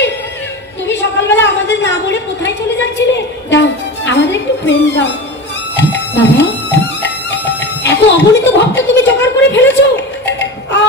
তুমি সকালবেলা আমাদের না বলে কোথায় চলে যাচ্ছিলে? দাও আমাদের একটু প্রেম দাও। দাদা এত অগণিত ভক্ত তুমি জোগাড় করে ফেলেছো,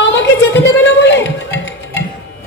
আমাকে যেতে দেবে না বলে?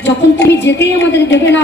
যখন তুমি যেতেই আমাদের দেবে না,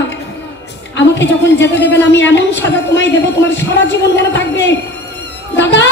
আমাকে যখন যেতে দেবে না, আমি এমন সাজা তোমায় দেবো তোমার সারা জীবন মনে থাকবে। দাদা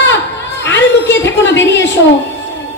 আর লুকিয়ে থেকো না, বেরিয়ে এসো।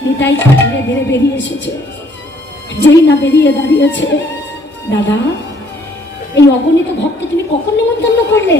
নিতাই ধীরে ধীরে বেরিয়ে এসেছে। যেই না বেরিয়ে দাঁড়িয়েছে, দাদা এই অগণিত ভক্ত তুমি কখন নিমন্ত্রণ করলে?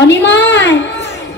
অনিমায়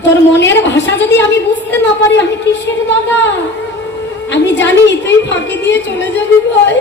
তোর মনের ভাষা যদি আমি বুঝতে না পারি, আমি কিসের দাদা? আমি জানি তুই ফাঁকি দিয়ে চলে যাবি ভাই,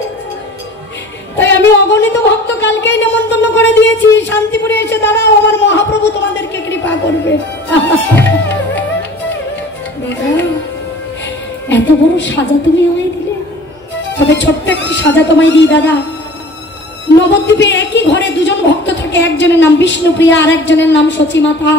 তাই আমি অগণিত ভক্ত কালকেই নিমন্ত্রণ করে দিয়েছি। শান্তিপুরে এসে দাঁড়াও, আমার মহাপ্রভু তোমাদেরকে কৃপা করবে। এত বড় সাজা তুমি আমায় দিলে। তবে ছোট্ট একটি সাজা তোমায় দিই দাদা। নবদ্বীপে একই ঘরে দুজন ভক্ত থাকে, একজনের নাম বিষ্ণুপ্রিয়া আর একজনের নাম সচিমাতা।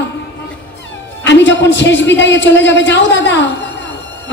আমি যখন শেষ বিদায়ে চলে যাবে, যাও দাদা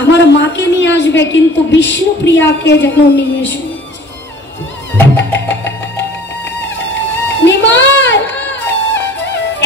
আমার মাকে নিয়ে আসবে, কিন্তু বিষ্ণুপ্রিয়াকে যেন নিয়ে এসো। নিমাই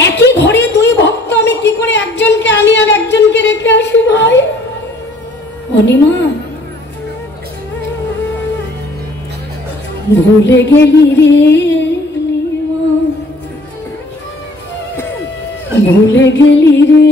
একই ঘরে দুই ভক্ত, আমি কি করে একজনকে আনি আর একজনকে রেখে আসি ভাই? অনিমা ভুলে গেলি রে, ভুলে গেলি রে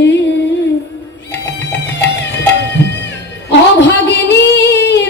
অভাগিনী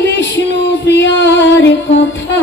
বিষ্ণু প্রিয়ার কথা,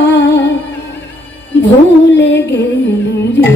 ভুলে গেলি রে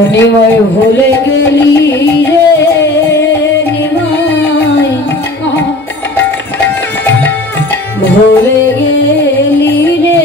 অনিময় ভুলে গেলি রে নিমাই, ভুলে গেলি রে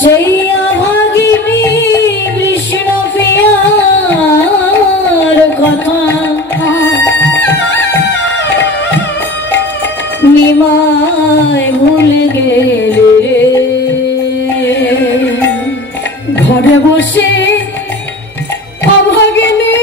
সেই অভাগিনী বিষ্ণু প্রিয়ার কথা, নিমাই ভুলে গেলি রে। ঘরে বসে অভাগিনী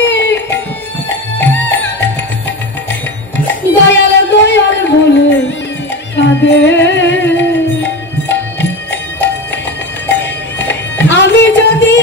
কাঁদে। আমি যদি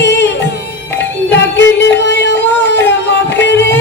ডাকি নিমাই আমার মাকে রে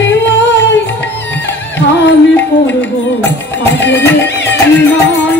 নিমাই, আমি পড়বো কাঁদে রে নিমাই,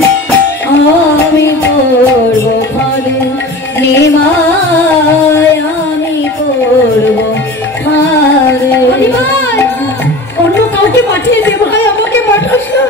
আমি পড়ব ফাঁদে নিমাই, আমি পড়ব ফাঁদে। নিমাই অন্য কাউকে পাঠিয়ে দে ভাই, আমাকে পাঠাস না।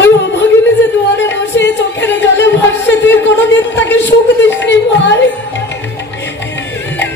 ওই অভাগিনী যে দুয়ারে বসে চোখের জলে ভাসছে, তুই কোনোদিন তাকে সুখ দিসনি ভাই,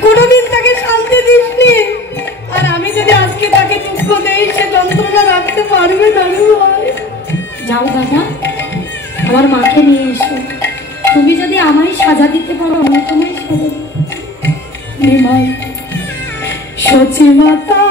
কোনোদিন তাকে শান্তি দিসনি। আর আমি যদি আজকে তাকে দুঃখ দেই, সে যন্ত্রণা রাখতে পারবে না রে ভাই। যাও দাদা, আমার মাকে নিয়ে এসো। তুমি যদি আমায় সাজা দিতে পারো, আমি তোমায় সাজা দিই। নিমাই সচি মাতা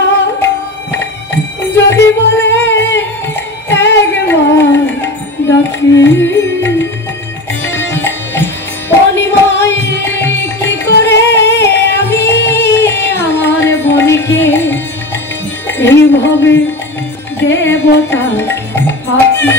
যদি বলে একবার ডাকি, অনিময় কি করে আমি আমার বোনকে এইভাবে দেবতা পাখি।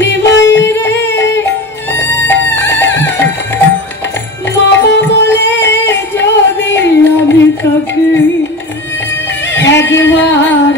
নিমাই রে মামা বলে যদি আমি তাকে একবার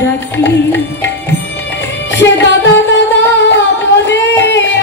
ডাকি, সে দাদা দাদা বলে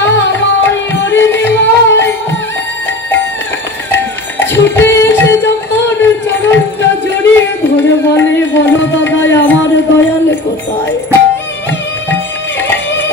আমায় ওরে নিমাই, ছুটে এসে যখন চরণটা জড়িয়ে ধরে বলে, বলো দাদাই আমার দয়াল কোথায়।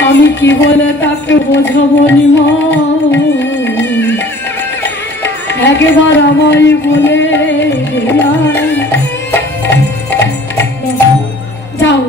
আমি কি বলে তাকে বোঝাবো নিমাই, একবার আমায় বলে যাও।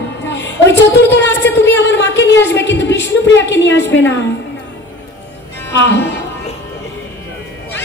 ওই চতুর্থ আসছে, তুমি আমার মাকে নিয়ে আসবে, কিন্তু বিষ্ণুপ্রিয়াকে নিয়ে আসবে না।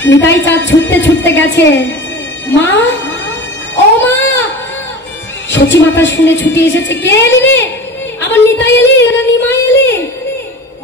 নিতাই চাঁদ ছুটতে ছুটতে গেছে। মা, ও মা। সচি মাতা শুনে ছুটে এসেছে। কে এলি রে? আবার নিতাই এলি না নিমাই এলি?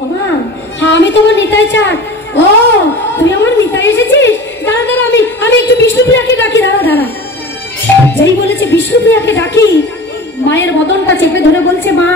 ও মা, হ্যাঁ আমি তোমার নিতাই চাঁদ। ও তুই আমার নিতাই এসেছিস? দাঁড়া দাঁড়া, আমি একটু বিষ্ণুপ্রিয়াকে ডাকি। দাঁড়া দাঁড়া। যেই বলেছে বিষ্ণুপ্রিয়াকে ডাকি, মায়ের বদনটা চেপে ধরে বলছে, মা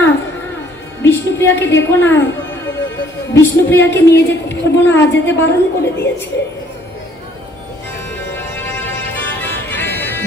বিষ্ণুপ্রিয়াকে দেখো না, বিষ্ণুপ্রিয়াকে নিয়ে যেতে পারবো না, যেতে বারণ করে দিয়েছে।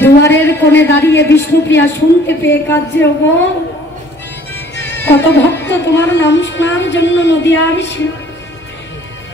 দুয়ারের কোণে দাঁড়িয়ে বিষ্ণুপ্রিয়া শুনতে পেয়ে কাঁদছে, ওগো কত ভক্ত তোমার নাম শোনার জন্য নদিয়ার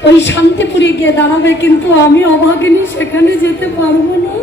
ওই শান্তিপুরে গিয়ে দাঁড়াবে, কিন্তু আমি অভাগিনী সেখানে যেতে পারবো না।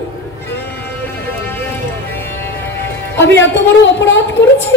আমি এত বড় অপরাধ করেছি।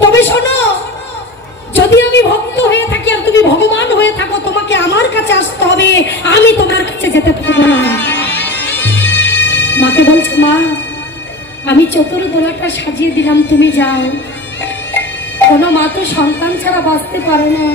তবে শোনো, যদি আমি ভক্ত হয়ে থাকি আর তুমি ভগবান হয়ে থাকো, তোমাকে আমার কাছে আসতে হবে, আমি তোমার কাছে যেতে পারবো না। মাকে বলছে, মা আমি চতুর্দোলাটা সাজিয়ে দিলাম, তুমি যাও। কোনো মা তো সন্তান ছাড়া বাঁচতে পারে না।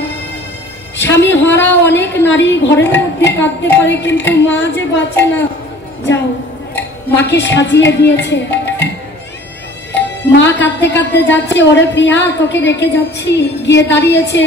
স্বামী হারা অনেক নারী ঘরের মধ্যে কাঁদতে পারে, কিন্তু মা যে বাঁচে না। যাও। মাকে সাজিয়ে দিয়েছে। মা কাঁদতে কাঁদতে যাচ্ছে, ওরে প্রিয়া তোকে রেখে যাচ্ছি। গিয়ে দাঁড়িয়েছে।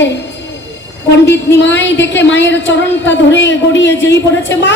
পণ্ডিত নিমাই দেখে মায়ের চরণটা ধরে গড়িয়ে যেই পড়েছে, মা।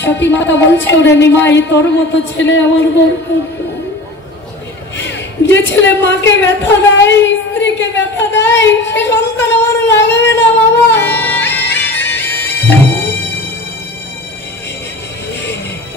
সতী মাতা বলছে, ওরে নিমাই তোর মতো ছেলে আমার দরকার। যে ছেলে মাকে ব্যথা দেয়, স্ত্রীকে ব্যথা দেয়, সে সন্তান আমার লাগবে না বাবা।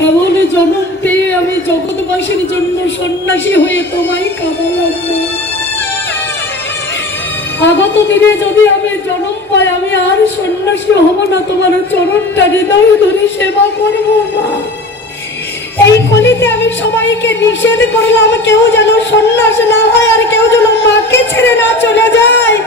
এমন জন্ম পেয়ে আমি জগৎবাসীর জন্য সন্ন্যাসী হয়ে তোমায় কাঁদালাম। আগত দিনে যদি আমি জন্ম পাই, আমি আর সন্ন্যাসী হব না, তোমার চরণটা হৃদয় ধরে সেবা করবো মা। এই কলিতে আমি সবাইকে নিষেধ করলাম, কেউ যেন সন্ন্যাস না হয়, আর কেউ যেন মাকে ছেড়ে না চলে যায়।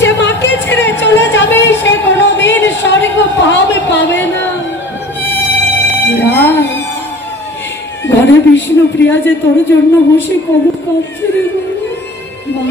যে মাকে ছেড়ে চলে যাবে সে কোনোদিন স্বর্গ পাবে না। ঘরে বিষ্ণুপ্রিয়া যে তোর জন্য বসে কবর কাঁদছে রে মা।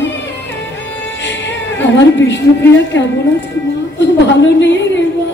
আমার বিষ্ণুপ্রিয়া কেমন আছে মা? ভালো নেই রে মা।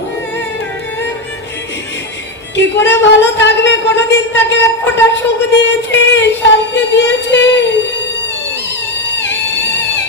কি করে ভালো থাকবে? কোনদিন তাকে এক ফোঁটা সুখ দিয়েছে, শান্তি দিয়েছে?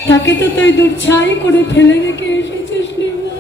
তাকে তো তুই দুর্ছাই করে ফেলে রেখে এসেছিস রে মা।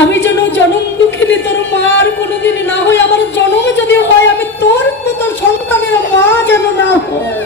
আমি যেন জনম দুঃখিনী তোর মার কোনোদিন না হয়, আমার জন্ম যদি হয় আমি তোর মতো সন্তানের মা যেন না হয়।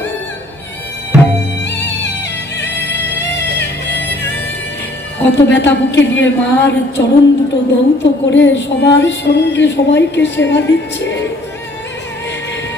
কত ব্যথা বুকে নিয়ে মার চরণ দুটো ধৌত করে সবার সঙ্গে সবাইকে সেবা দিচ্ছে,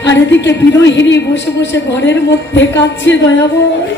আর এদিকে বিরোহিনী বসে বসে ঘরের মধ্যে কাঁদছে। দয়াময়,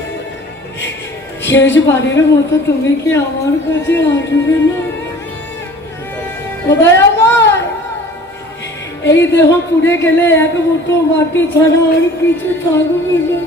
শেষবারের মতো তুমি কি আমার কাছে আসবে না? ও দয়াময়, এই দেহ পুড়ে গেলে এক মুঠো মাটি ছাড়া আর কিছু থাকবে না।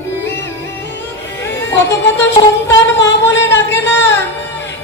কত কত সন্তান মা বলে ডাকে না,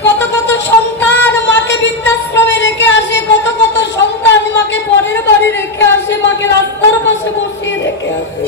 কত কত সন্তান মাকে বৃদ্ধাশ্রমে রেখে আসে, কত কত সন্তান মাকে পরের বাড়ি রেখে আসে, মাকে রাস্তার পাশে বসিয়ে রেখে আসে।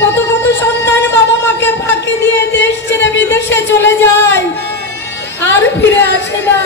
কত কত সন্তান বাবা মাকে ফাঁকি দিয়ে দেশ ছেড়ে বিদেশে চলে যায়, আর ফিরে আসে না।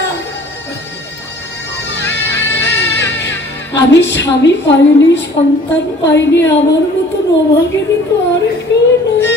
আমি স্বামী পাইনি, সন্তান পাইনি, আমার মতন অভাগিনী তো আর কেউ নয়।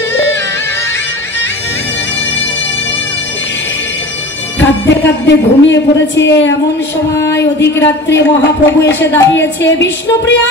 কাঁদতে কাঁদতে ঘুমিয়ে পড়েছে, এমন সময় অধিক রাত্রে মহাপ্রভু এসে দাঁড়িয়েছে। বিষ্ণুপ্রিয়া,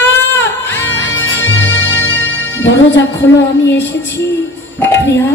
দরজা খোলো, আমি এসেছি। প্রিয়া,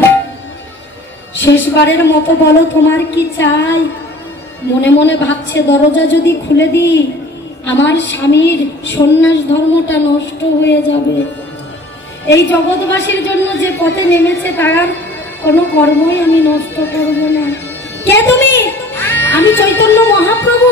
শেষবারের মতো বলো তোমার কি চাই? মনে মনে ভাবছে, দরজা যদি খুলে দিই আমার স্বামীর সন্ন্যাস ধর্মটা নষ্ট হয়ে যাবে। এই জগৎবাসীর জন্য যে পথে নেমেছে তার কোনো কর্মই আমি নষ্ট করব না। কে তুমি? আমি চৈতন্য মহাপ্রভু।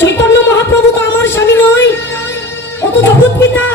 চৈতন্য মহাপ্রভু তো আমার স্বামী নয়, ও তো জগৎ পিতা।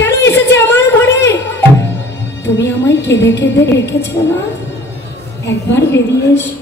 কেন এসেছে আমার ঘরে? তুমি আমায় কেঁদে কেঁদে রেখেছ না? একবার বেরিয়ে এসে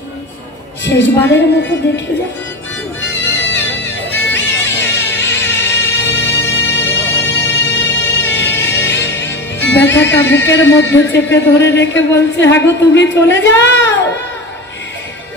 শেষবারের মতো দেখে যা। ব্যথাটা বুকের মধ্যে চেপে ধরে রেখে বলছে, হ্যাঁ গো, তুমি চলে যাও,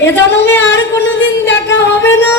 এ জন্মে আর কোনোদিন দেখা হবে না।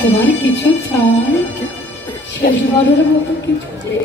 তোমার কিছু চাই? শেষবারের মতো কিছু চাই।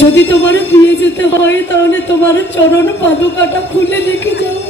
যদি তোমার দিয়ে যেতে হয় তাহলে তোমার চরণ পাদুকাটা খুলে রেখে যাও।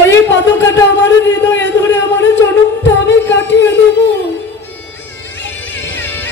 ওই পাদুকাটা আমার হৃদয়ে ধরে আমার জনমটা আমি কাটিয়ে দেব।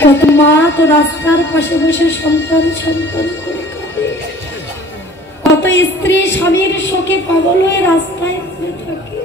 কত মা তো রাস্তার পাশে বসে সন্তান সন্তান করে কাঁদে, কত স্ত্রী স্বামীর শোকে পাগল হয়ে রাস্তায় পড়ে থাকে।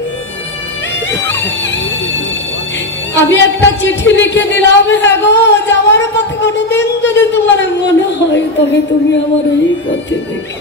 আমি একটা চিঠি লিখে দিলাম, হ্যাঁ গো, যাওয়ার পথে কোনোদিন যদি তোমার মনে হয় তবে তুমি আমার এই পথে দেখে।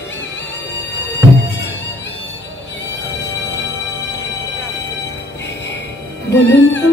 বলুন তো,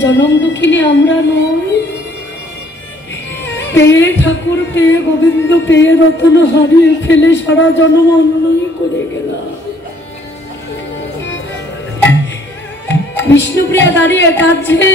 জনম দুঃখিনী আমরা নই? পেয়ে ঠাকুর, পেয়ে গোবিন্দ, পেয়ে রতন হারিয়ে ফেলে সারা জন্ম অন্যই করে গেলাম। বিষ্ণুপ্রিয়া দাঁড়িয়ে কাঁদছে,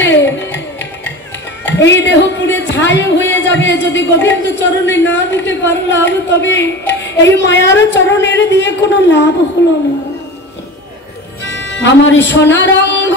এই দেহ পুড়ে ছাই হয়ে যাবে। যদি গোবিন্দ চরণে না দিতে পারলাম তবে এই মায়ার চরণের দিয়ে কোনো লাভ হলো না। আমার সোনার অঙ্গ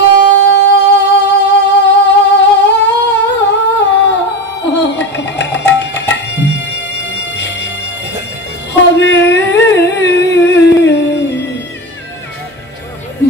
হবে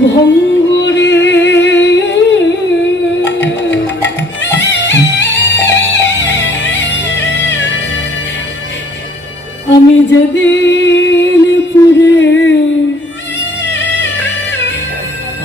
ভঙ্গুরে, আমি যেদিন পুরে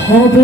হব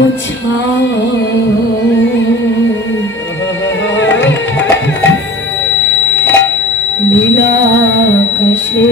নীলাকাশে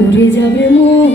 উড়ে যাবে মোহ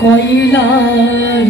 কয়লার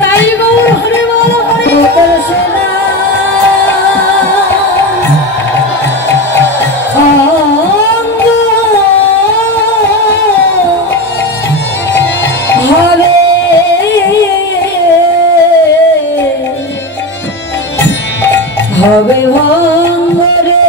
তাই গৌর হরে বল হরে কৃষ্ণ। হবে ভঙ্গরে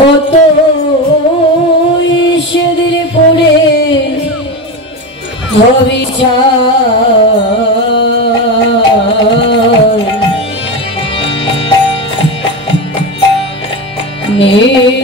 কত ঈশ্বরের পরে হবে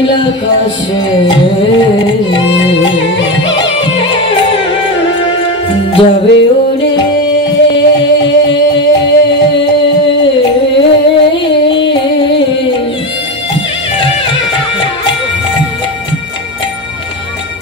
নীল আকাশে যাবে ওরে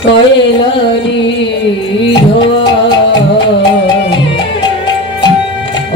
কয়লারি ধোয়া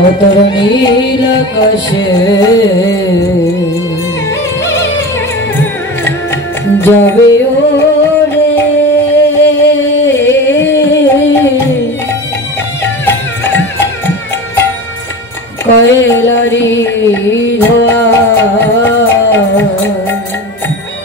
অতর নীল আকাশে যাবে ওরে কয়লারি ধোয়া।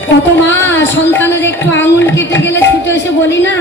কত মা সন্তানের একটু আঙুল কেটে গেলে ছুটে এসে বলি না,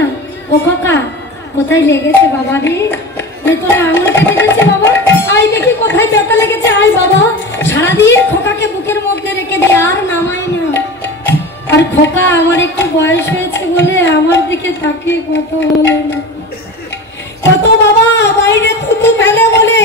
ও কাকা কোথায় লেগেছে বাবা রে, তোর আঙুল কেটে গেছে বাবা, আয় দেখি কোথায় ব্যথা লেগেছে, আয় বাবা। সারাদিন খোকাকে বুকের মধ্যে রেখে দিয়ে আর নামাই না। আর খোকা আমার একটু বয়স হয়েছে বলে আমার দিকে তাকিয়ে কথা বলে না। কত বাবা বাইরে থুতু ফেলে বলে,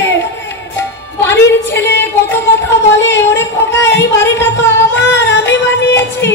বাড়ির ছেলে কত কথা বলে, ওরে খোকা এই বাড়িটা তো আমার, আমি বানিয়েছি।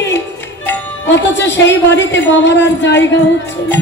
অথচ সেই বাড়িতে বাবার আর জায়গা হচ্ছে না।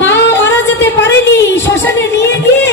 মা মারা যেতে পারেনি, শ্মশানে নিয়ে গিয়ে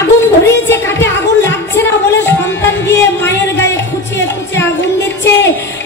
আগুন ধরিয়েছে, কাঠে আগুন লাগছে না বলে সন্তান গিয়ে মায়ের গায়ে খুঁচিয়ে খুঁচিয়ে আগুন দিচ্ছে।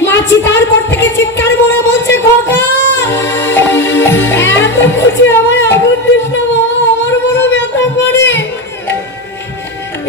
মা চিতার পর থেকে চিৎকার করে বলছে, খোকা এত খুঁচি আমায় আগুন দিস না বাবা, আমার বড় ব্যথা করে।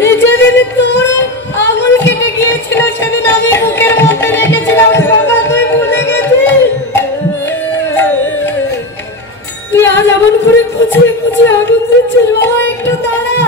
এই যেদিন তোর আঙুল কেটে গিয়েছিল সেদিন আমি বুকের মধ্যে রেখেছিলাম, খোকা তুই ভুলে গেছিস। তুই আজ এমন করে খুঁচিয়ে খুঁচিয়ে আগুন দিচ্ছিস, বাবা একটু দাঁড়া,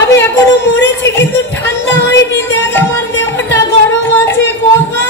আমি এখনো মরেছি কিন্তু ঠান্ডা হয়নি, দেখ আমার দেহটা গরম আছে। খোকা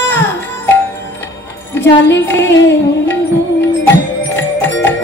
জালিকে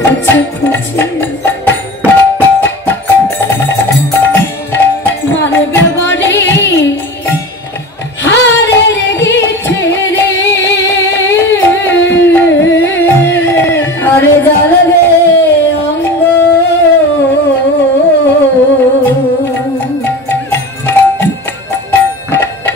খুঁচে খুঁচে মারবে বাড়ি হারে গিছে রে, আরে জ্বালবে অঙ্গ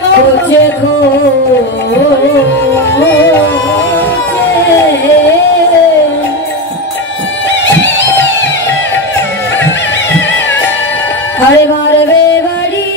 খুঁজে খুঁজে আরে মারবে বাড়ি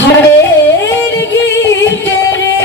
হাড়ের গিটে রে,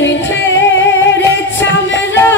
পিঠের চামড়া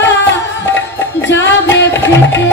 যাবে ফেটে,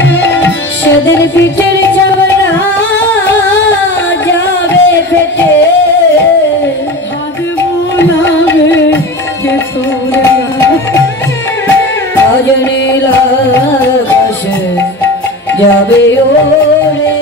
সেদিন পিঠের চামড়া যাবে ফেটে, হাত বোলাবে কে তোরে আজ নীল আকাশে যাবে ওরে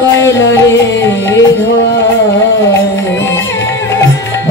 কয়লারে ধোয়া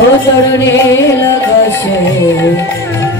ও তোর নীল আকাশে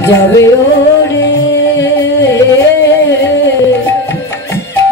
যাবে ওরে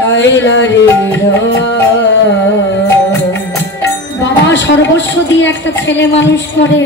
কয়লারে ধোয়া। বাবা সর্বস্ব দিয়ে একটা ছেলে মানুষ করে,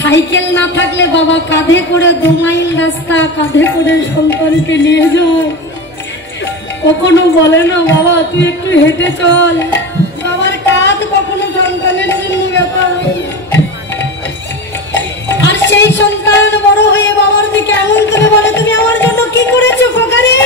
সাইকেল না থাকলে বাবা কাঁধে করে 2 মাইল রাস্তা কাঁধে করে সন্তানকে নিয়ে যায়, কখনো বলে না বাবা তুই একটু হেঁটে চল, বাবার কাঁধ কখনো সন্তানের জন্য ব্যাপার হয় না। আর সেই সন্তান বড় হয়ে বাবার দিকে এমন করে বলে, তুমি আমার জন্য কি করেছো খোকারে,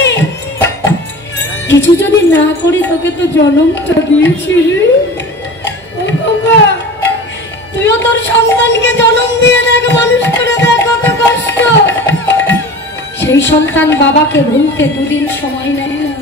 কিছু যদি না করি তোকে তো জন্মটা দিয়েছি রে। ও খোকা তুইও তোর সন্তানকে জন্ম দিয়ে দেখ, মানুষ করে দেখ, কত কষ্ট। সেই সন্তান বাবাকে ভুলতে 2 দিন সময় নেয় না,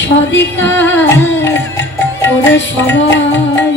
সদী কাজ করে সবাই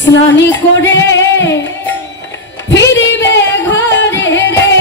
স্নানি করে ফিরিবে ঘরে রে,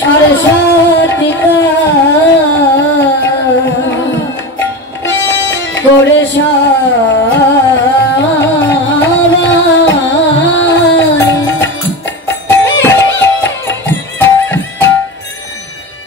সরস্বতীকা করে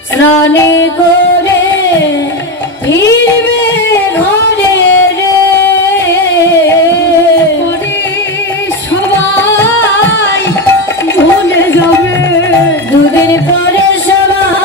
স্নানে করে ফিরবে ঘরে রে, সবাই ভুলে যাবে 2 দিন পরে সবাই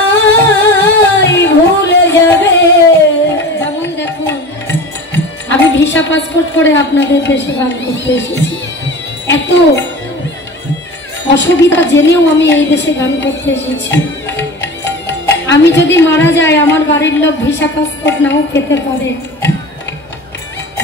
ভিসা পাসপোর্ট করে আপনাদের দেশে গান করতে এসেছি। এত অসুবিধা জেনেও আমি এই দেশে গান করতে এসেছি। আমি যদি মারা যাই আমার বাড়ির লোক ভিসা পাসপোর্ট নাও পেতে পারে,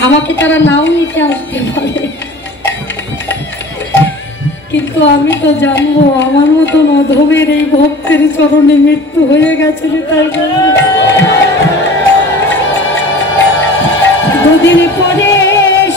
আমাকে তারা নাও নিতে আসতে পারে, কিন্তু আমি তো জানবো আমার মতন অধমের এই ভক্তের চরণে মৃত্যু হয়ে গেছে। তাই দুদিন পরে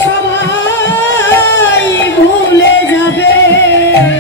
সবাই ভুলে যাবে,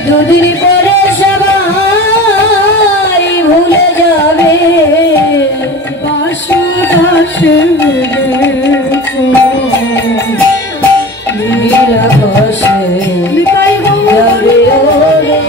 দুদিন পরে সবাই ভুলে যাবে, বাসুদাসে নীল আকাশে যাবে ওরে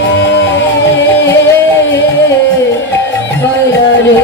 কয়লারে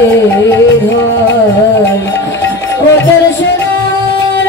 ধর ওদের সোনার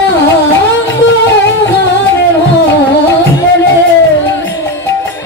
অঙ্গরে ভরে,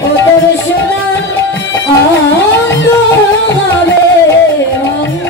ওদের সোনার অঙ্গরে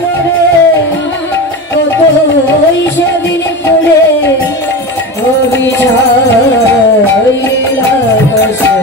ভরে, কতই সেদিন পড়ে অভিশাইল আকাশে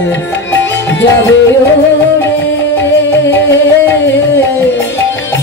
যাবে ওরে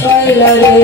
কয়লারে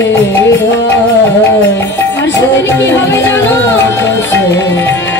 ধর। আর সেদিন কি হবে জানো?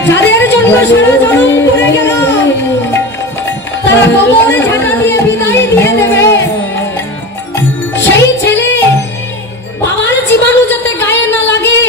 যাদের জন্য সারা জনম করে গেলাম তারা কবরে ঝাঁটা দিয়ে বিদায় দিয়ে দেবে। সেই ছেলে বাবার জীবাণু যাতে গায়ে না লাগে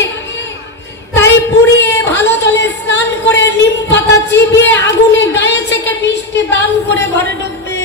তাই পুড়িয়ে ভালো জলে স্নান করে নিম পাতা চিবিয়ে আগুনে গায়ে ছেকে মিষ্টি দান করে ঘরে ঢুকবে।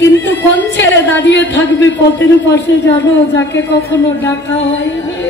কিন্তু কোন ছেলে দাঁড়িয়ে থাকবে পথের পাশে জানো? যাকে কখনো ডাকা হয়নি,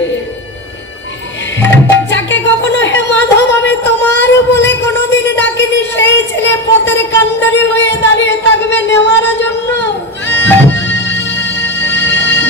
যাকে কখনো হে মাধব আমি তোমার বলে কোনোদিন ডাকিনি, সেই ছেলে পথের কান্ডারি হয়ে দাঁড়িয়ে থাকবে নেওয়ার জন্য।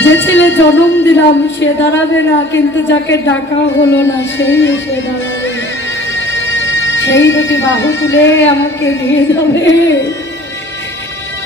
যে ছেলে জন্ম দিলাম সে দাঁড়াবে না, কিন্তু যাকে ডাকা হলো না সেই এসে দাঁড়াবে, সেই দুটি বাহু তুলে আমাকে নিয়ে যাবে।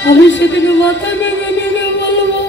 আমি সেদিন মাথা ভেঙে নেমে বলবো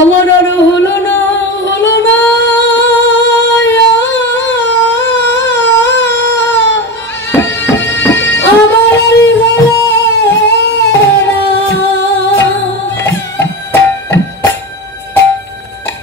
আমার আর হলো না, হলো না, আমার আর হলো না,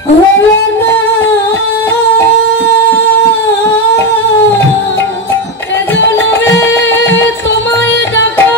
হলো না, এজন্যে তোমায় ডাকা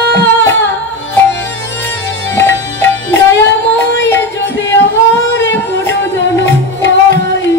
দয়াময়, যদি আমার কোনো জনম পাই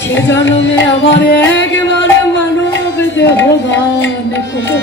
সে জন্মে আমার একবারে মানব দেহ দান করো।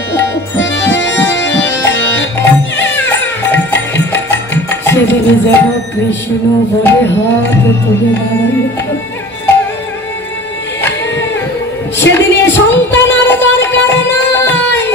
সেদিন যেন কৃষ্ণ বলে হাত তুলে দাঁড়ায়, সেদিন সন্তান আর দরকার নাই,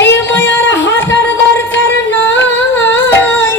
এই মায়ার হাটার দরকার নাই।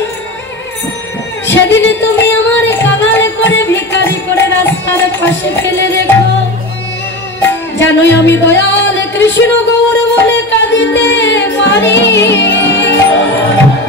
সেদিন তুমি আমার কাবার করে ভিখারি করে রাস্তার পাশে ফেলে রেখো, জানোই আমি দয়াল কৃষ্ণ গৌর বলে কাঁদিতে পারি।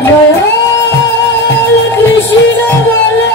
দয়াল কৃষ্ণ বলে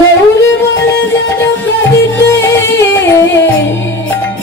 গৌর বলে যেন কাঁদিতে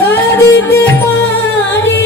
কাঁদিতে পারি।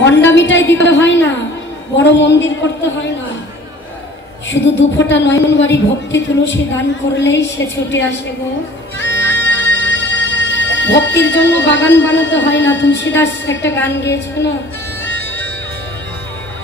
মন্ডা মিটাই দিতে হয় না, বড় মন্দির করতে হয় না, শুধু দুফোঁটা নয়ন বাড়ি ভক্তি তুলসী দান করলেই সে ছুটে আসে গো। ভক্তির জন্য বাগান বানাতে হয় না। তুলসীদাস একটা গান গেয়েছে না,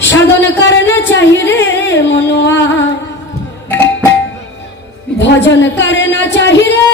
সাধন করনা চাহিরে মনোয়া, ভজন করনা চাহিরে,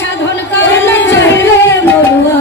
সাধন করনা চাহিরে মনোয়া,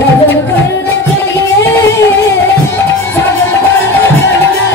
ভজন করনা চাহিয়ে, সাধন করনা চাহিয়ে,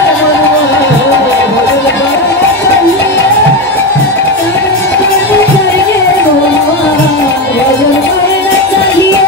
ভজন করনা চাহিয়ে,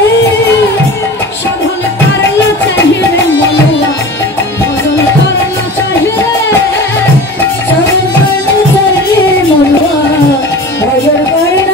সাধন করনা চাহিরে মনোয়া, ভজন করনা চাহিরে, সাধন করনা চাহিয়ে মনোয়া, ভজন করনা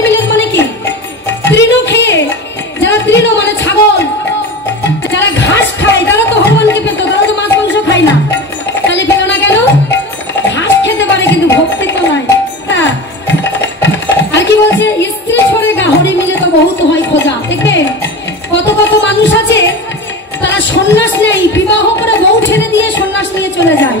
নিয়ে চলে যায়,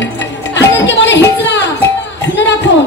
তাদেরকে বলে হিজড়া। শুনে রাখুন,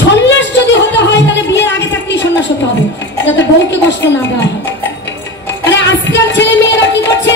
সন্ন্যাস যদি হতে হয় তাহলে বিয়ের আগে থাকতেই সন্ন্যাস হতে হবে, যাতে বউকে কষ্ট না দেওয়া হয়। আরে আজকাল ছেলে মেয়েরা কি করছে,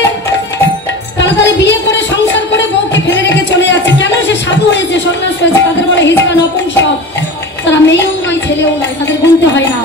তাড়াতাড়ি বিয়ে করে সংসার করে বউকে ফেলে রেখে চলে যাচ্ছে। কেন? সে সাধু হয়েছে, সন্ন্যাস হয়েছে, তাদের বলে হিজড়া, নপুংসক। তারা মেয়েও নয়, ছেলেও নয়, তাদের গুনতে হয় না।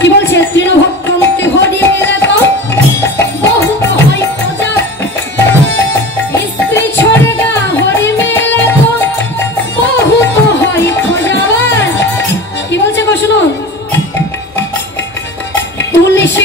কি বলছে? তৃণভক্ত হরি মিলে তো বহুত হয় প্রজা, স্ত্রী ছড়ে গা হরি মিলে তো বহুত হয় প্রজা। কি বলছে গো শুনুন, তুলসী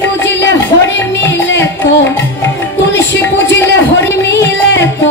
পুজিলে হরি মিলে তো, তুলসী পুজিলে হরি মিলে তো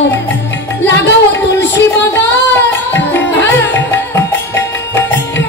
লাগাও তুলসী বাগান,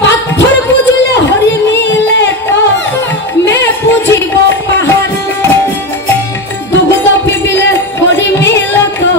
পাথর পুজিলে হরি মিলে তো মে পুজিব পাহাড়, দুগ্ধ পিবিলে হরি মিলে তো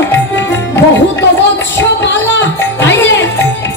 বহুত বৎস পালা। তাই যে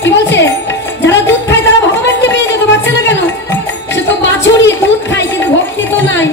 কি বলছে, যারা দুধ খায় তারা ভগবানকে পেয়ে যেতে পারছে না কেন? সে তো বাছুরি, দুধ খায় কিন্তু ভক্তি তো নাই।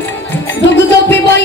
দুগ্ধ পিবাই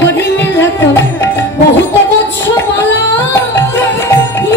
হরি মিলে তো বহুত বৎস পালা,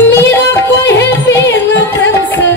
মীরা কহে বিনা প্রেম সে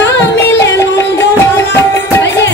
না মিলে নন্দলালা। তাই যে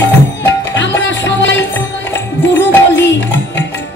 আমরা সবাই গুরু বলি,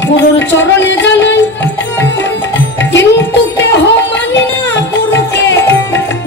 গুরুর চরণে জানাই, কিন্তু কেহ মানি না গুরুকে,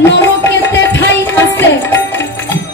নরকেতে ঠাই আছে।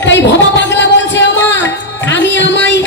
তাই ভবা পাগলা বলছে, আমা আমি আমায়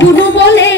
গুরু বলে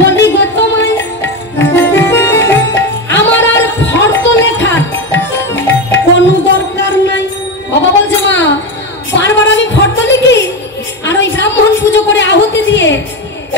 বলি গো তোমায়, আমার আর ফর্দ লেখা কোনো দরকার নাই। বাবা বলছে, মা বারবার আমি ফর্দ লিখি আর ওই ব্রাহ্মণ পুজো করে আহুতি দিয়ে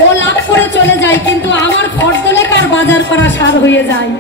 ও লাভ করে চলে যায়, কিন্তু আমার ফর্দ লেখার বাজার করা সার হয়ে যায়।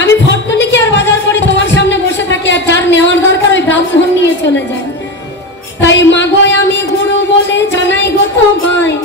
আমি ফর্দ লিখি আর বাজার করি, তোমার সামনে বসে থাকি, আর যার নেওয়ার দরকার ওই ব্রাহ্মণ নিয়ে চলে যায়। তাই মাগো আমি গুরু বলে জানাই গো তোমায়,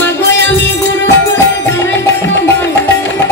মাগো আমি গুরু বলে জানাই গো তোমায়,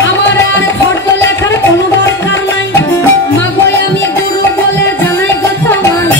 আমার আর ফর্দ লেখার কোনো দরকার নাই। মাগো আমি গুরু বলে জানাই গো তোমায়,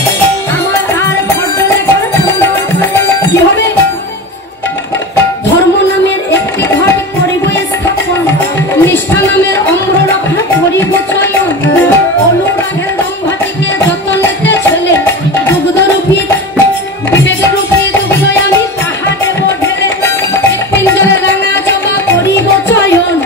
আমার আর ফর্দ লেখার কোনো দরকার নাই। কি হবে? ধর্ম নামের একটি ঘট করিব স্থাপন, নিষ্ঠা নামের অম্র রক্ষা করিব চয়ন, অনুরাগের দম্ভাটিকে যতনেতে ছেলে, দুগ্ধরূপী বিবেকরূপী দুগ্ধ আমি তাহা দেব ঢেলে, হৃৎপিঞ্জরে রাঙা জবা করিব চয়ন,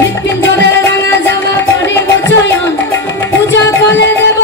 হৃৎপিঞ্জরের রাঙা জবা করিব চয়ন, পূজা করে দেব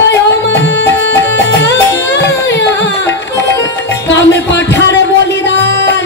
কামে পাঠার বলিদান।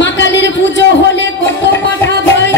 মা কালীর পুজো হলে কত পাঠা বই,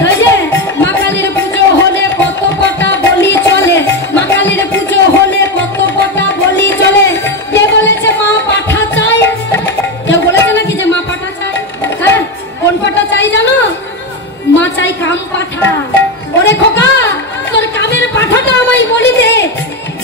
মা কালীর পুজো হলে কত পাঠা বলি চলে, মা কালীর পুজো হলে কত পাঠা বলি চলে। কে বলেছে মা পাঠা চাই? কেউ বলেছে নাকি যে মা পাঠা চাই? হ্যাঁ, কোন পাঠা চাই জানো? মা চাই কাম পাঠা। ওরে খোকা, তোর কামের পাঠাটা আমায় বলি দে।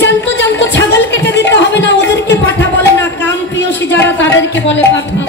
জানতো জানতো ছাগল কেটে দিতে হবে না, ওদেরকে পাঠা বলে না, কাম প্রিয়সী যারা তাদেরকে বলে পাঠা।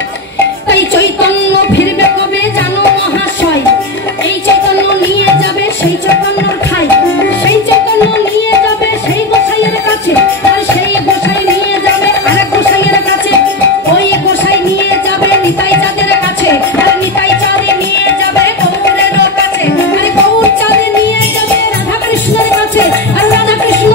তাই চৈতন্য ফিরবে কবে জানো মহাশয়, এই চৈতন্য নিয়ে যাবে সেই চৈতন্য